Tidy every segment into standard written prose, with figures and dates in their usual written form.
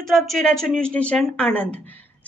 મિત્રો આપ જોઈ રહ્યા છો ન્યૂઝ નેશન આણંદ।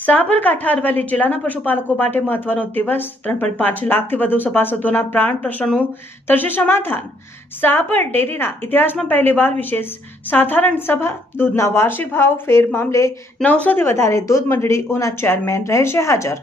સાબરકાંઠા અરવલ્લી જિલ્લાના પશુપાલકો માટે મહત્વનો દિવસ। 3.5 લાખથી વધુ સભાસદોના પ્રાણ પ્રશ્નોનું થશે સમાધાન। સાબર ડેરીના ઇતિહાસમાં પહેલીવાર વિશેષ સાધારણ સભા। દૂધના વાર્ષિક ભાવ ફેર મામલે 900થી વધારે દૂધ મંડળીઓના ચેરમેન રહેશે હાજર।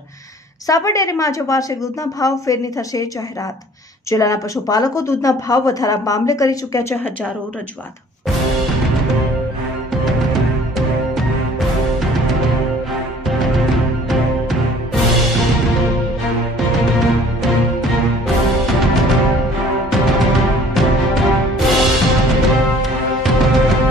સાબર ડેરીમાં આજે વાર્ષિક દૂધના ભાવ ફેરની થશે જાહેરાત। જિલ્લાના પશુપાલકો દૂધના ભાવ વધારા મામલે કરી ચૂક્યા છે હજારો રજૂઆત।